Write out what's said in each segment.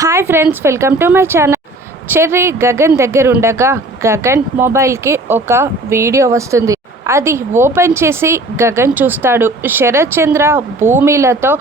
Hi friends, welcome to my channel. Cherry Gagan దగ్గర ఉండగా గగన్ మొబైల్కి ఒక వీడియో వస్తుంది. అది ఓపెన్ చేసి గగన్ చూస్తాడు. శరత్ చంద్ర భూమిలతో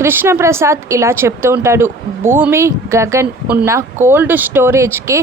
కృష్ణప్రసాద్ ఇలా చెప్తూ ఉంటాడు. భూమి గగన్ ఉన్న కోల్డ్ స్టోరేజ్కి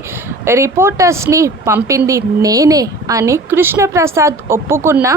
రిపోర్టర్స్ని పంపింది నేనే అని కృష్ణప్రసాద్ ఒప్పుకున్న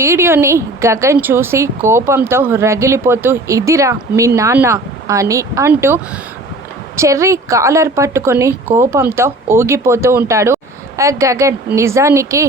వీడియోని గగన్ చూసి కోపంతో రగిలిపోతూ ఇదిరా మీ నాన్న అని అంటూ చెర్రీ కాలర్ పట్టుకొని కోపంతో ఊగిపోతూ ఉంటాడు గగన్. నిజానికి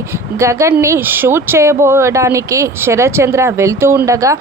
గగన్ని షూట్ చేయబోవడానికి శరత్ చంద్ర వెళ్తూ ఉండగా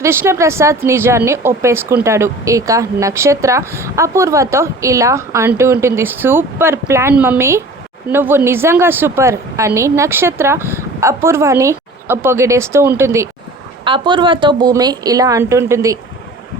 కృష్ణప్రసాద్ నిజాన్ని ఒప్పేసుకుంటాడు. ఇక నక్షత్ర అపూర్వతో ఇలా అంటూ ఉంటుంది, సూపర్ ప్లాన్ మమ్మీ, నువ్వు నిజంగా సూపర్ అని నక్షత్ర అపూర్వని పొగిడేస్తూ ఉంటుంది. అపూర్వతో భూమి ఇలా అంటుంటుంది,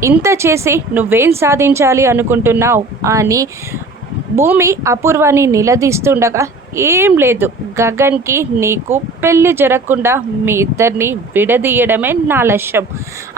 ఇంత చేసి నువ్వేం సాధించాలి అనుకుంటున్నావు అని భూమి అపూర్వని నిలదీస్తుండగా, ఏం లేదు, గగన్కి నీకు పెళ్ళి జరగకుండా మీ ఇద్దరిని విడదీయడమే నా లక్ష్యం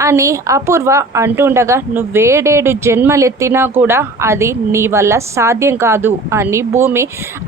అని అపూర్వ అంటుండగా, నువ్వేడేడు జన్మలెత్తినా కూడా అది నీ వల్ల సాధ్యం కాదు అని భూమి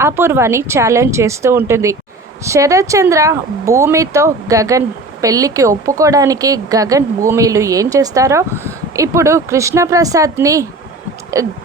అపూర్వని ఛాలెంజ్ చేస్తూ ఉంటుంది. శరత్ చంద్ర భూమితో గగన్ పెళ్ళికి ఒప్పుకోవడానికి గగన్ భూమిలు ఏం చేస్తారో, ఇప్పుడు కృష్ణప్రసాద్ని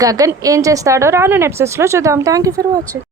గగన్ ఏం చేస్తాడో రాను ఎపిసోడ్స్లో చూద్దాం. Thank you for watching.